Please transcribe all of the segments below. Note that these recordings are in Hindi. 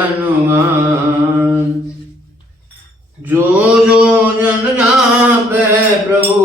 हनुमान। जो जो जन जापे प्रभु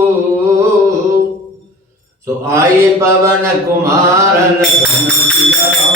सो आए पवन कुमार लखन सिया राम।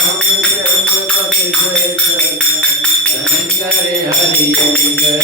शंकर हरि जय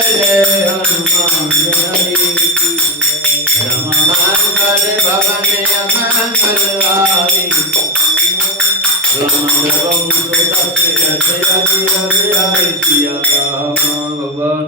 जय हनुमान हरि। राम मंगल भवन अमंगल हारी। राम सिया राम भगवान।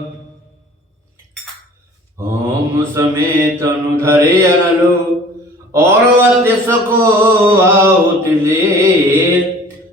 ओम समेत अनुधरे अनलो और वत्य सको आहुति ले।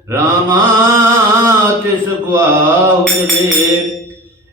रामात्य सको आहुति ले।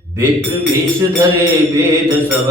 विप्र भीष धरे वेद सब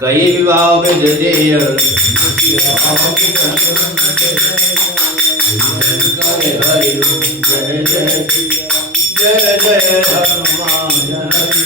कई विवाह वेद देय। हरि जय जय जय जय हनुमान हरि।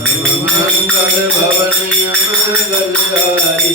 मंगल भवन मंगल हारी।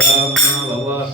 राम भगवान।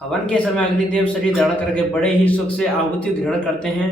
हवन के समय अग्निदेव शरीर धारण करके बड़े ही सुख से आहुति ग्रहण करते हैं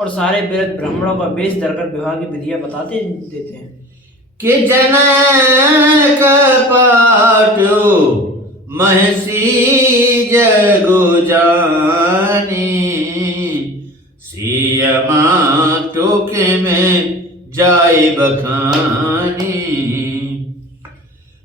और सारे वेद ब्राह्मणों का वेश धरकर विवाह की विधियां बताते देते हैं कि जनक पाटो महसी जगु जानी। सिया टोके में जाय बखानी।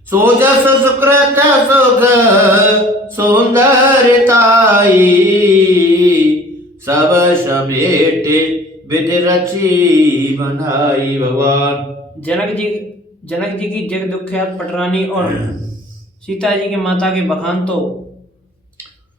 सोजस सुकृत सुख सुंदरताई। सब समेट विधि रची बनाई। भगवान जनक जी की जग दुख्यात पटरानी और सीता जी की माता के बखान तो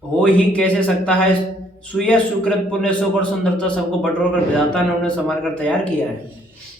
हो ही कैसे सकता है। सुय सुकृत पुण्य सुख और सुंदरता सबको बटोर कर विधाता ने उन्हें संवार कर तैयार किया है।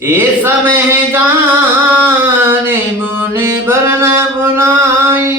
ए समय जाने मुनि बरन बुलाई।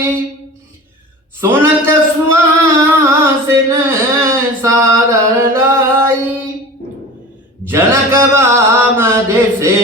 सुनत सुहासिन सादर लाई। जनक बाम देसे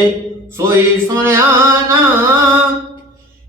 सोई सुनाना।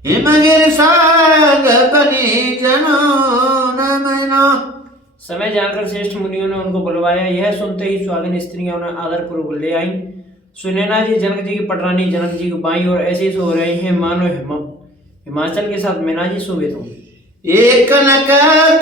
हिमगिर साग बनी जनो नमना। समय जानकर श्रेष्ठ मुनियों ने उनको बुलवाया। यह सुनते ही सुहागिन स्त्रियां उन्हें आदरपूर्वक ले आई। सुनैना जी जनक जी की पटरानी जनक जी की बाई और ऐसे सो रही हैं मानो हिमाचल के साथ मैना जी सोवे तो। एक नक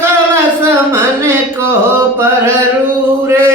कलश मन को पररूरे।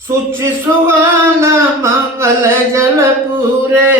सुच सुगंध मंगल जल पूरे।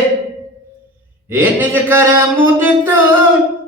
हे निज कर मुदित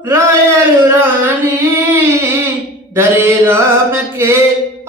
राय रानी। डरे राम के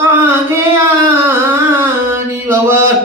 आगे आनी। भगवान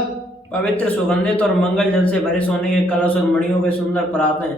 पवित्र सुगंधित और मंगल जल से भरे सोने के कलश और मणियों के सुंदर परातें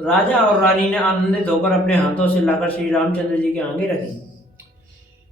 राजा और रानी ने आनंदित होकर अपने हाथों से लाकर श्री रामचंद्र जी के आगे रखी।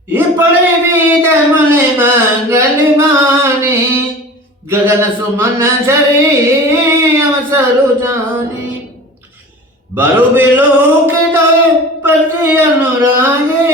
ये पड़े वेद मले मंगल मानी। गगन सुमन झरे अवसर जानी। बरु बिलोक दो पति अनुरागे।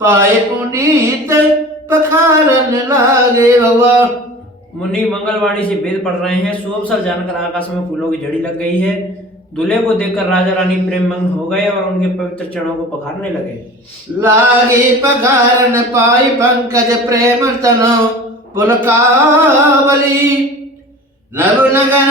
पाए पुनीत पखारन लागे। भगवान मुनि मंगलवाणी से वेद पढ़ रहे हैं। सुअवसर जानकर आकाश में फूलों की झड़ी लग गई है। दूल्हे को देखकर राजा रानी प्रेम मग्न हो गए और उनके पवित्र चरणों को पखारने लगे। लागे पखारन पाई पंकज प्रेम तनो पुलकावली। नभ नगन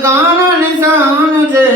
गान निशान जे।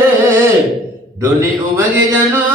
डोली उमगे जनो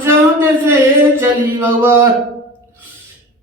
चौद से चली। भगवान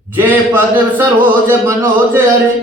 जे पद सरोज मनोज हरे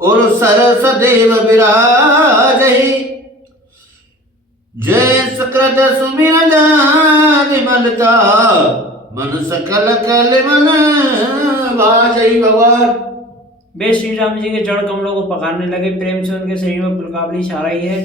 और सरस देव विराजहि। जय सुकृत सुमिरन विमलता। मन सकल कलमल वाजहि। भगवान वे श्री राम जी के चरण कमलों को पखारने लगे। प्रेम से उनके शरीर में पुलकावली छा रही है।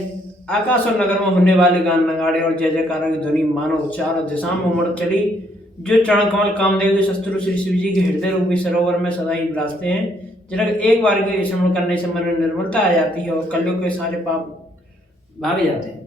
आकाश और नगर में होने वाले गान नगाड़े और जय जयकारा की ध्वनि मानो चारों दिशाओं में उमड़ चली। जो चरण कमल कामदेव के शत्रु श्री शिव जी के हृदय रूपी सरोवर में सदा ही विराजते हैं। जनक एक बार के स्मरण करने से मन में निर्मलता आ जाती है और कलयुग के सारे पाप भाग जाते हैं।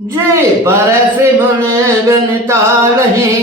जे परस मन बनता रही।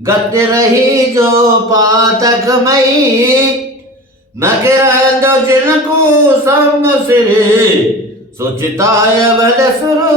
गत रही जो पातक मई। मकर दो जिनको सम सिर सुचिताय बल सुरु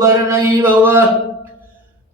बर नहीं बवा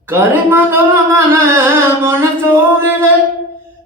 कर मधुर मन मन चोगिल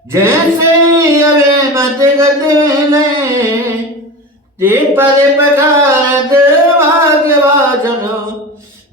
जैसे अवे मत गतिले ते पद पकारत भाग्यवाचन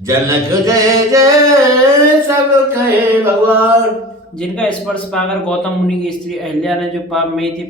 जनक जय जय सब कहे भगवान। जिनका स्पर्श पाकर गौतम मुनि की स्त्री अहिल्या ने जो पाप में थी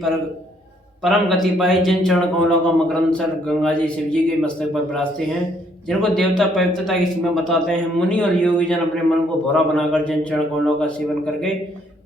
परम गति पाई, जिन चरण कमलों का मकरंद सर गंगा जी शिव जी के मस्तक पर विराजते हैं, जिनको देवता पवित्रता की सीमा बताते हैं, मुनि और योगी जन अपने मन को भौरा बनाकर जिन चरण कमलों का सेवन करके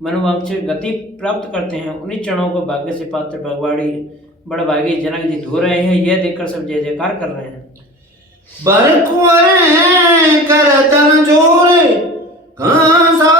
मनोवांछित गति प्राप्त करते हैं, उन्हीं चरणों को भाग्य से पात्र भगवाड़ी बड़भागी जनक जी धो रहे हैं। यह देखकर सब जय जयकार कर रहे हैं। बर कुंवरे कर तन जोड़े कांसा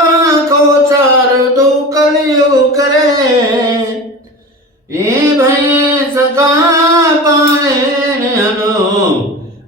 को चार दो कलियो करे ए भय सका पाए अनु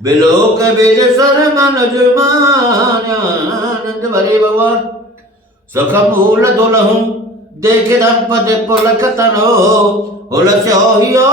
बिलोक बिज सर मन जुमान आनंद भरे भगवान सख मूल दुलहु देख दंपति पुलक तनो उलस्यो हियो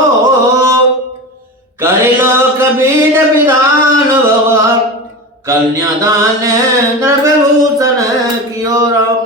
करिलोक बीज विधान भगवान कन्यादान द्रव्यभूषण कियो राम।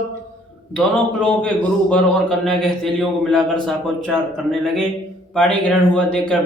दोनों कुलों के गुरु वर और कन्या के हथेलियों को मिलाकर शापोच्चार करने लगे। पाणी ग्रहण हुआ देखकर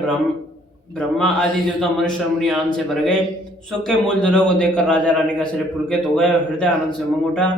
ब्रह्मा आदि देवता मनुष्य मुनि आनंद से भर गए। सुख के मूल दुल्हों को देखकर राजा रानी का सिर पुलकित हो गया, हृदय आनंद से उमंग उठा।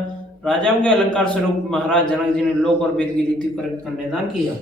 राजाओं के अलंकार स्वरूप महाराज जनक जी ने लोक और वेद की रीति पर कन्यादान किया।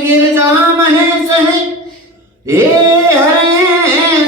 गिरजा महेश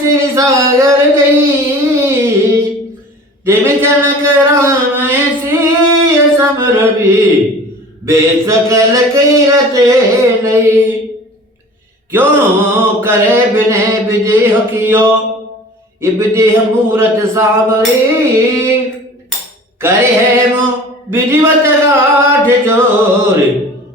श्री सागर गई देव जनक राम श्री समर भी बेसकल कई रते नहीं क्यों करे बिने विदेह कियो विदेह मूरत सावरी करे है मो विधिवत गाठ जोर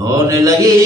होने लगी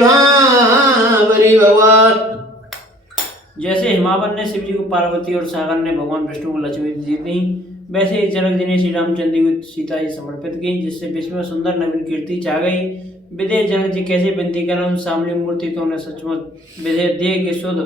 भावरी भगवान। जैसे हिमावन ने शिव जी को पार्वती और सागर ने भगवान विष्णु को लक्ष्मी जी दी, वैसे ही जनक जी ने श्री रामचंद्र जी को सीता जी समर्पित की, जिससे विश्व में सुंदर नवीन कीर्ति छा गई। विदेह जनक जी कैसे विनती कर सामने मूर्ति तो उन्हें सचमुच विदेह दे के शुद्ध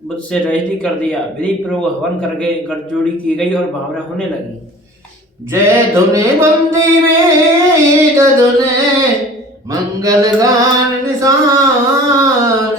बुद्ध से रहित कर दिया। विधि पूर्वक हवन करके गठजोड़ी की गई और भावना होने लगी। जय धुने बंदी में धुने मंगल गान निशान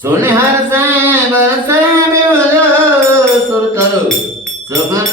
सुन हर से बरसे विवल सुर करो सुमन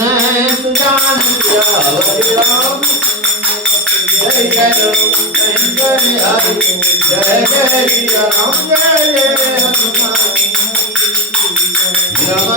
सुजान हरि राम जय जय जय हरि जय जय श्री राम जय जय हनुमान राम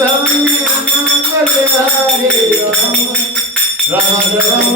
भवन मंगल हरि राम राम राम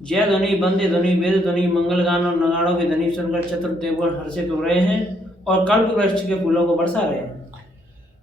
जय ध्वनि बंदे ध्वनि वेद ध्वनि मंगल गान और नगाड़ों की ध्वनि सुनकर चतुर देवगण हर्षित हो रहे हैं और कल्प वृक्ष के फूलों को बरसा रहे हैं।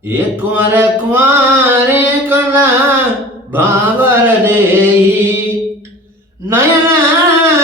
एक कुंवारे कला भावर देई नयन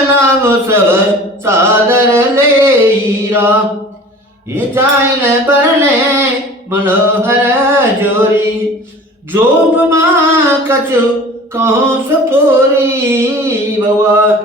लाभ सब सादर लेईरा ये जाइल बरले मनोहर जोरी जोप माँ कछु कहो सपोरी भगवान।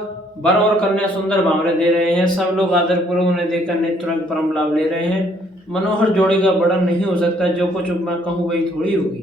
वर और कन्या सुंदर भावरे दे रहे हैं। सब लोग आदर पूर्वक उन्हें देखकर नेत्र परम लाभ ले रहे हैं। मनोहर जोड़ी का वर्णन नहीं हो सकता, जो कुछ मैं कहूँ वही थोड़ी होगी।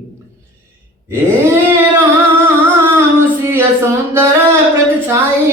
ए राम सिय सुंदर प्रतिछाई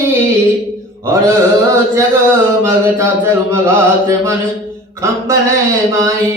और जगमगता जगमगात मन खंबले माई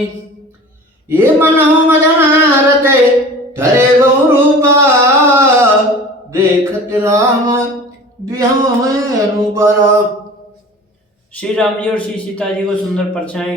ये मनोमदन रते धरे गौरूपा देखत राम अनुपरा। श्री राम जी और श्री सीता जी को सुंदर परछाई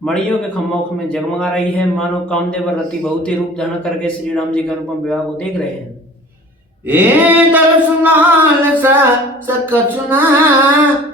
मणियों के खम्भों में जगमगा रही है, मानो कामदेव और रति बहुत ही रूप धारण करके श्री राम जी के अनुपम विवाह को देख रहे हैं।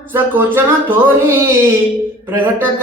सकोचन थोरी प्रकटक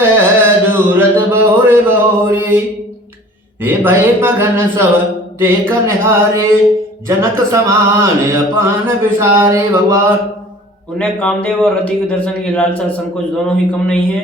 दूरत बहुरे बहुरे हे भय मगन सब देखन हारे जनक समान अपान विसारे भगवान। उन्हें कामदेव और रति के दर्शन की लालसा संकोच दोनों ही कम नहीं है,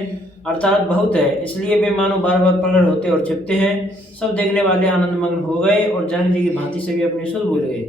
अर्थात बहुत है, इसलिए वे मानो बार बार प्रकट होते और छिपते हैं। सब देखने वाले आनंदमग्न हो गए और जनक जी की भांति से भी अपनी सुध भूल गए।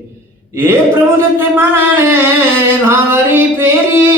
ये प्रभु दत्त माने भावरी फेरी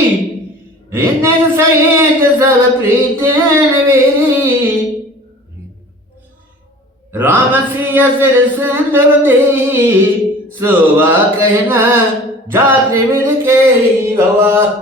इन्हें सहित सब प्रीत मेरी राम सिया सिर सिंदूर दे सोवा कहना जाति विद के भवा।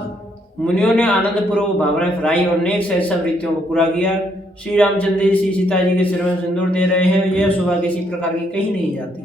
मुनियों ने आनंद पूर्वक भावनाएं फराई और नेक से सब रीतियों को पूरा किया। श्री रामचंद्र जी श्री सीता जी के सिर में सिंदूर दे रहे हैं। यह शोभा किसी प्रकार की कहीं नहीं जाती।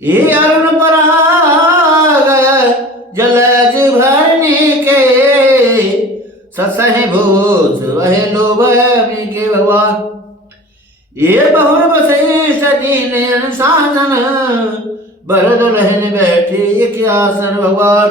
ये अरुण पराग जलज भरने के ससह भूस वह लोभ के भगवान। ये बहुर बसे सदीन अनुशासन बर दुल्हन बैठे एक आसन भगवान।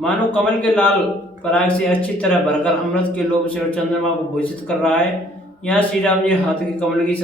मानो कमल के लाल पराग से अच्छी तरह भरकर अमृत के लोभ से और चंद्रमा को भूषित कर रहा है। यहाँ श्री राम जी हाथ की कमल की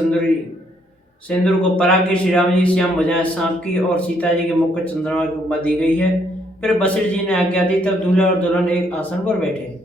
सिंदूर को पराग के श्री राम जी श्याम बजाय सांप की और सीता जी के मुख को चंद्रमा की उपमा दी गई है। फिर वशिष्ठ जी ने आज्ञा दी तब दूल्हा और दुल्हन एक आसन पर बैठे।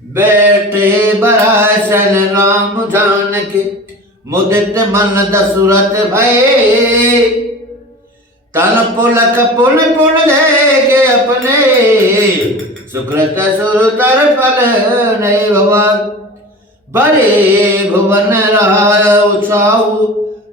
बैठे बरासन राम जानकी मुदित मन दशरथ भये तन पुलक पुल पुल देखे अपने सुकृत सुरतर फल नहीं भगवान। बड़े भुवन रहा उछाऊ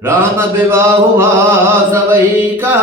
राम विवाह भास वही का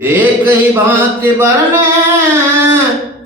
एक ही भांति वर्ण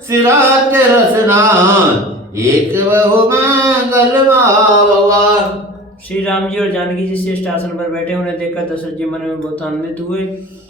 सिरात रसनान एक बहु मंगल भगवान। श्री राम जी और जानकी जी श्रेष्ठ आसन पर बैठे उन्हें देखकर दशरथ जी मन में बहुत आनंदित हुए।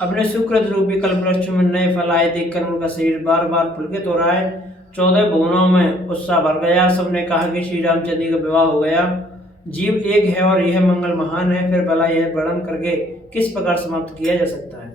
अपने सुकृत रूपी कल्पवृक्ष में नए फल आए देखकर उनका शरीर बार बार पुलकित हो रहा है। 14 भुवनों में उत्साह भर गया। सबने कहा कि श्री रामचंद्र जी का विवाह हो गया। जीव एक है और यह मंगल महान है। फिर भला यह वर्णन करके किस प्रकार समाप्त किया जा सकता है।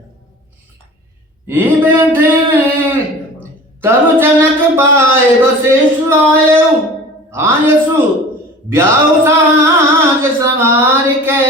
बैठे तब जनक पाए वशिष्ठ आयो आयसु ब्याह साज समार के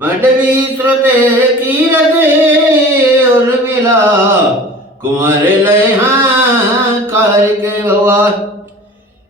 मंडवी श्रुते कीरते उर्मिला कुंवर लयहा कर के भगवान।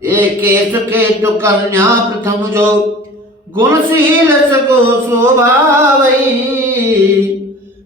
एक सुकेतु कन्या प्रथम जो गुणशील सको शोभा वही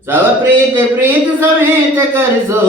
सब प्रीत प्रीत समेत कर सो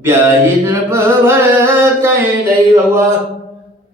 ब्याही नृप भरत दई भगवान।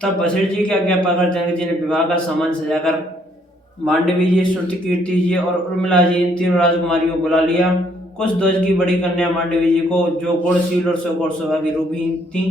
तब वशिष्ठ जी की आज्ञा पाकर जनक जी ने विवाह का सामान सजाकर मांडवी जी, श्रुति कीर्ति जी और उर्मिला जी इन तीनों राजकुमारियों को बुला लिया। कुछ ध्वज की बड़ी कन्या मांडवी जी को जो गुणशील और सुगौर शोभा की रूपी थी,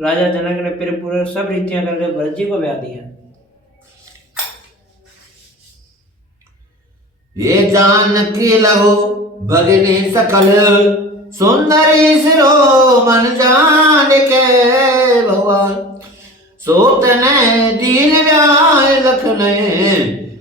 राजा जनक ने फिर पूरे सब रीतियां करके भरत जी को ब्याह दिया। ये जानकी लहो भगनी सकल सुंदरी सिरो मन जान के भगवान। सोतने दीन व्याय लखने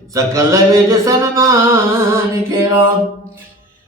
सकल विज सन्मान के राम।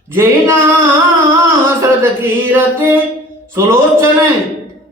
जीना श्रद कीरति सुलोचन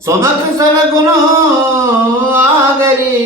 सुमक सब गुणो आगरी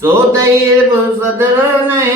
सोतैर सदर ने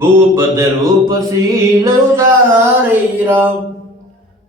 भूपद रूप शील उदारी राम।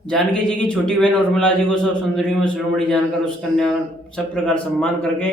जानकी जी की छोटी बहन उर्मिला जी को सब सुंदरियों में शिरोमणि जानकर उस कन्या सब प्रकार सम्मान करके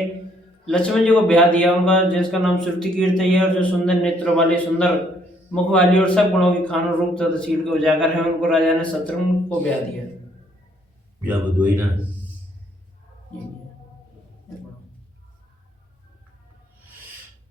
लक्ष्मण जी को ब्याह दिया। उनका जिसका नाम श्रुति कीर्ति है और जो सुंदर नेत्रों वाली सुंदर मुख वाली और सब गुणों की खान रूप तथा शील के उजागर है, उनको राजा ने शत्रुघ्न को ब्याह दिया।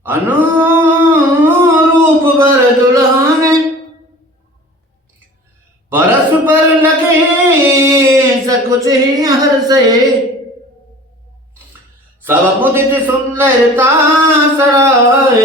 अनुरूप वर दुल्हन परस्पर लगे सकुच ही हर्षे सब मुदित सुंदरता सराय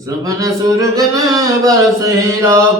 सुमन सुरगन बरसे राम।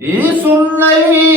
ये सुंदरी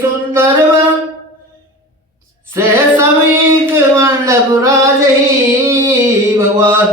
सुंदर वर से समीक मंडप राजही भगवान।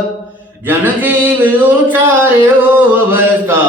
जन जीव उचार्यो अवस्था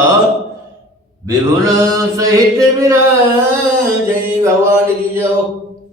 विभुन सहित विराजय भगवान की जाओ।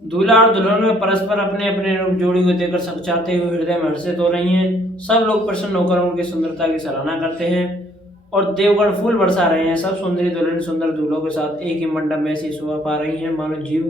दूल्हा और दुल्हन में परस्पर अपने अपने रूप जोड़ी को देखकर सकचाते हुए हृदय में हर्षित हो रही हैं। सब लोग प्रसन्न होकर उनकी सुंदरता की सराहना करते हैं और देवगण फूल बरसा रहे हैं। सब सुंदरी दुल्हन सुंदर दूल्हों के साथ एक ही मंडप में ऐसी शोभा पा रही हैं मानो जीव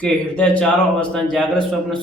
के हृदय चारों अवस्थाएं जागृत स्वप्न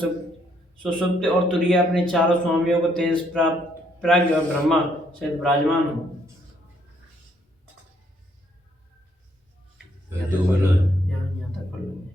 सुषुप्त और तुरीय अपने चारों स्वामियों को तेज प्राज्ञ और ब्रह्मा से विराजमान हो। यहाँ तक पढ़ लेंगे।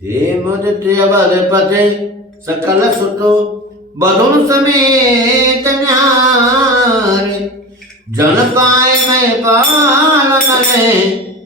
हे मुदित अवधपते सकल सुतो बधुन समेत न्यारे जन पाए मैं पालन में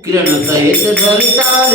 किरण सहित धरितार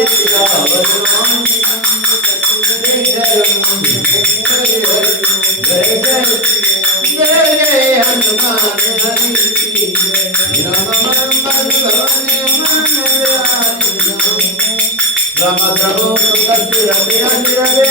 जय जय हनुमान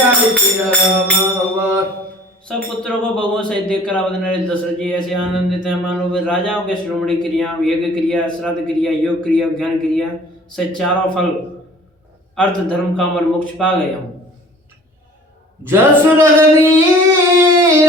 हरि की राम प्रभु सब पुत्रों को बहुओं सहित देखकर अवध नरेश दशरथ जी ऐसे आनंदित हैं मानो वे राजाओं के श्रोमणी क्रिया, यज्ञ क्रिया, श्राद्ध क्रिया, योग क्रिया, ज्ञान क्रिया से चारों फल अर्थ, धर्म, काम और मोक्ष पा गए हूँ। जस रघुवीर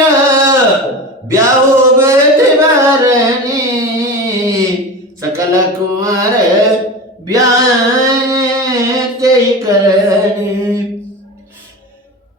ब्याहु बेट बरनी सकल कुंवर ब्याह ते करनी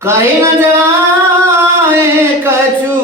कहीं न जाए कछु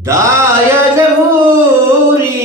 दाय जबूरी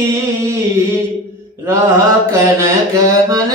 रह कनक मन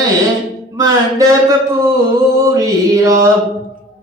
मंडप पूरी राम।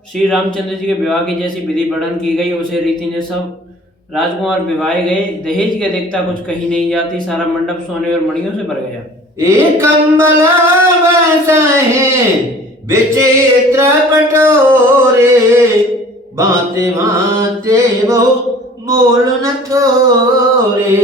श्री रामचंद्र जी के विवाह की जैसी विधि वर्णन की गई उसे रीति ने सब राजकुमार विवाहे गए। दहेज के देखता कुछ कहीं नहीं जाती, सारा मंडप सोने और मणियों से भर गया। एक कंबल बसाए विचित्र पटोरे भांति भांति बहु मोल न थोरे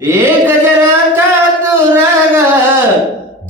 एक जरा चतुरग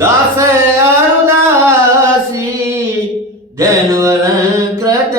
दास अरुदासी धनवर कृत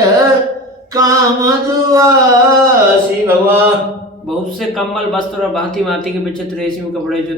काम दुआसी भगवान। बहुत से कम्बल, वस्त्र और भांति भांति के विचित्र रेशमी कपड़े जो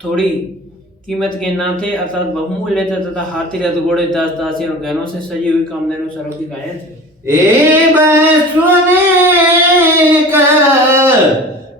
थोड़ी कीमत के ना थे अर्थात बहुमूल्य थे तथा हाथी, रथ, घोड़े, दास दासी और गहनों से सजी हुई कामधेनु सरों की गायें थे।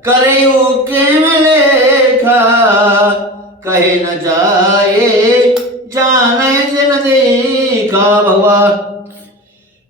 करेऊ के लेखा कहे न जाए जाने से न देखा भगवान।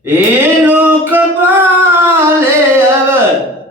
ए लोक पाले अब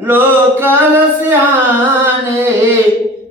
लोक रस्याने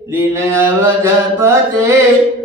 लीन अवधपते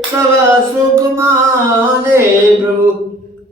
सब सुख माने प्रभु।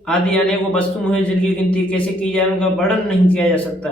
आदि अनेकों वस्तु हैं जिनकी गिनती कैसे की जाए उनका वर्णन नहीं किया जा सकता।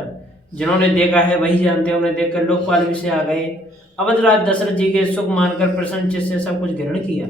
जिन्होंने देखा है वही जानते हैं, उन्हें देखकर लोकपाल भी से आ गए। अवधराज दशरथ जी के सुख मानकर प्रसन्न चित्त से सब कुछ ग्रहण किया।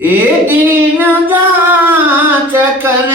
ए दीन जाचकन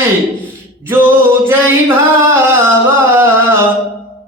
जो जय भावा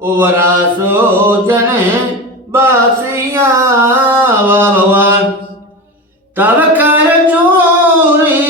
उवरा सो जन बासिया भगवान। तब कर चोरी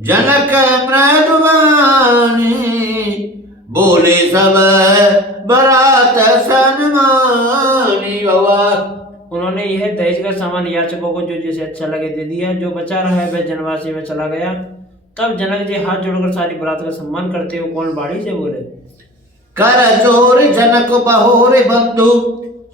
जनक मृदुवानी बोले सब बरात सन्मानी भगवान। उन्होंने यह दहेज का सामान याचकों को जो जैसे अच्छा लगे दे दिया। जो बचा रहा है वह जनवासी में चला गया। तब जनक जी हाथ जोड़कर सारी बरात का सम्मान करते हुए कौन बाड़ी से बोले, कर जोर जनक बहोरे बंधु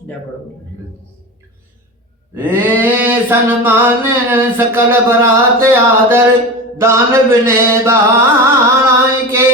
जा पढ़ो। सन्मान सकल बरात आदर दान विनय बहाई के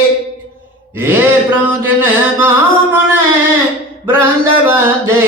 हे प्रमुदिन मामने बृंद बंधे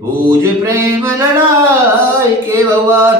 पूज प्रेम लड़ाई के भगवान।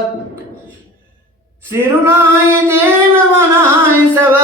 सिरुनाई देव बनाई सब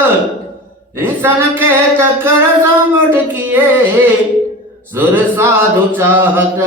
सन के चक्कर समुट किए सुर साधु चाहत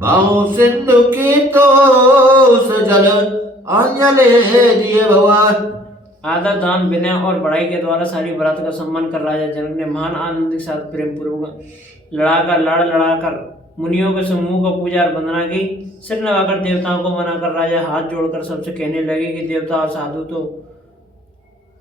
भाव सिंधु की तो जल अंजलि दिए भगवान। आदर, दान, विनय और बढ़ाई के द्वारा सारी बरात का सम्मान कर राजा जनक ने महान आनंद के साथ प्रेम पूर्वक लड़ाकर मुनियों के समूह को पूजा और वंदना की। सिर लगाकर देवताओं को मनाकर राजा हाथ जोड़कर सबसे कहने लगे कि देवता और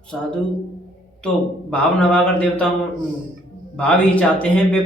साधु तो भाव नवाकर देवताओं भाव ही चाहते हैं। वे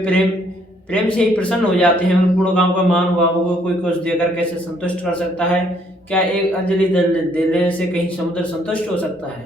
प्रेम से ही प्रसन्न हो जाते हैं। उन पूर्ण काम को मान भावों को कोई कुछ देकर कैसे संतुष्ट कर सकता है? क्या एक अंजलि देने से कहीं समुद्र संतुष्ट हो सकता है?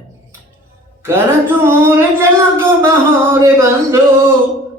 कर जोर जनक बहोरे बंधु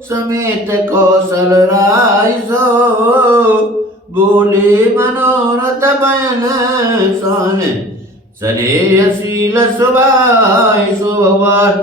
समेत कौशल राय सो बोले मनोरथ बयन सन सनेहशील सुभाय सो भगवान।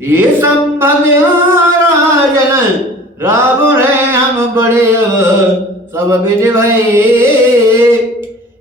ये संभव राजन राम रे हम बड़े सब विधि भय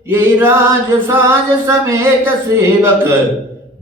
ये राज साज समेत सेवक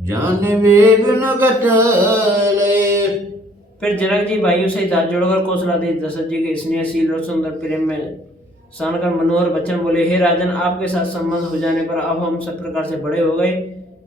जानवे बिन गत लय। फिर जनक जी भाइयों से हाथ जोड़कर कौशलादेश दशरथ जी के स्नेहशील और सुंदर प्रेम में सानकर मनोहर वचन बोले, हे राजन, आपके साथ संबंध हो जाने पर अब हम सब प्रकार से बड़े हो गए।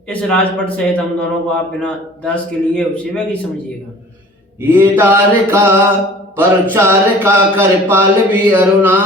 इस राजपट सहित हम दोनों को आप बिना दास के लिए सेवा की समझिएगा। ये तारिका पर चारिका कर पाल भी अरुणा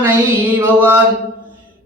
नहीं भगवान।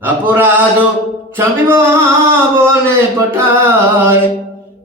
अपराध क्षमिबा बोले पटाए,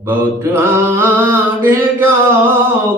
बहुत जो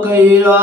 कैला।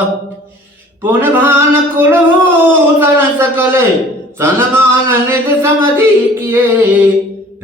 पुन भान कुलभूषण सकल सन्मान निज समधि किए।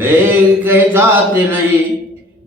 एक जात नहीं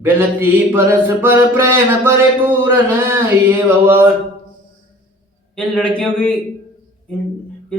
बिनती परस्पर प्रेम परिपूर्ण ये भगवान। इन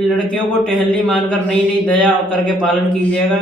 लड़कियों को टहलनी मानकर नई नई दया करके पालन कीजिएगा।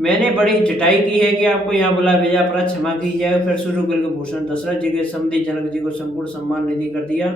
मैंने बड़ी चटाई की है कि आपको यहाँ बुला भेजा, पर क्षमा कीजिएगा। फिर शुरू करके भूषण दशरथ जी के समधि जनक जी को संपूर्ण सम्मान निधि कर दिया।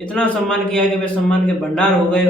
इतना सम्मान किया कि वे सम्मान के भंडार हो गए।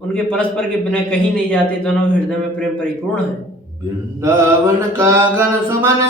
उनके परस्पर के बिना कहीं नहीं जाते, दोनों के हृदय में प्रेम परिपूर्ण है। वृंदावन का गण समन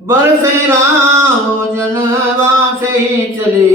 बरसे राम जनवा से ही चले।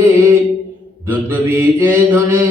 दुध बीजे धुने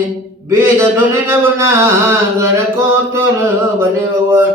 वेद धुने नवनागर को तुर बने भगवान।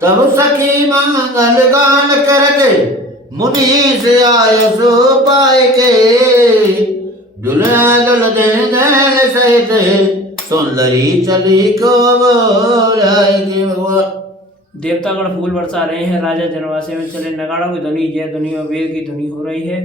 तब सखी मंगल गान करते मुनि से आय सो पाए के। दुल्हा दुल दे सहित सुंदरी चली को बोलाए के भगवान। देवतागण फूल बरसा रहे हैं। राजा जनवासे में चले नगाड़ों की ध्वनि, जय ध्वनि और वेद की ध्वनि हो रही है।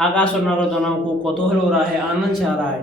आकाश और नगर दोनों को कौतूहल हो रहा है, आनंद से आ रहा है।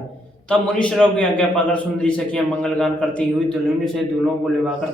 तब मुनीश्वरों की आज्ञा पाकर सुंदरी सखियां मंगल गान करती हुई दुल्हन से दूल्हों को लेवाकर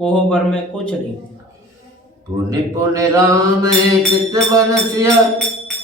कोहबर में को चली। पुण्य पुण्य राम चित्त बनसिया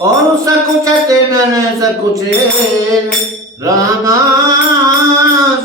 और सकुचत मन सकुचेन। रामा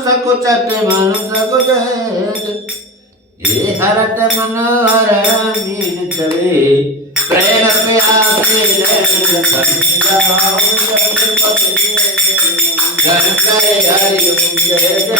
सकुचत मन सकुचेन। ये हरत मनोहर मीन चवे। प्रेम प्यासे जन करे हरि जय जय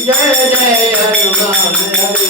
जय जय हनुमान हरि।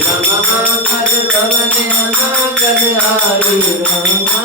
रामा भज भवन अनागल हरि रामा।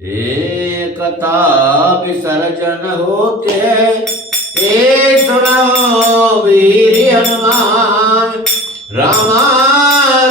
एकता विसर्जन होते ए सुनो वीर हनुमान। रामा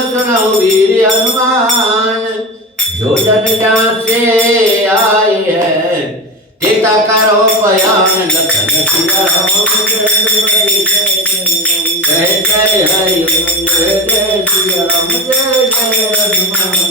सुनो वीर हनुमान। जो जन जहाँ से आए हैं तेता करो बयान। लखन सिया राम जय जय हरि जय जय सिया राम जय जय हनुमान।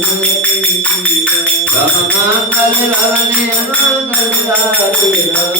राम मंगल भवन मंगल राम।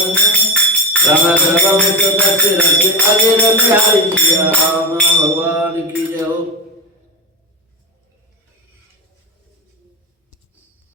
राम सर्वम सुदर्शन अजर बिहारी सिया राम भगवान की जय हो।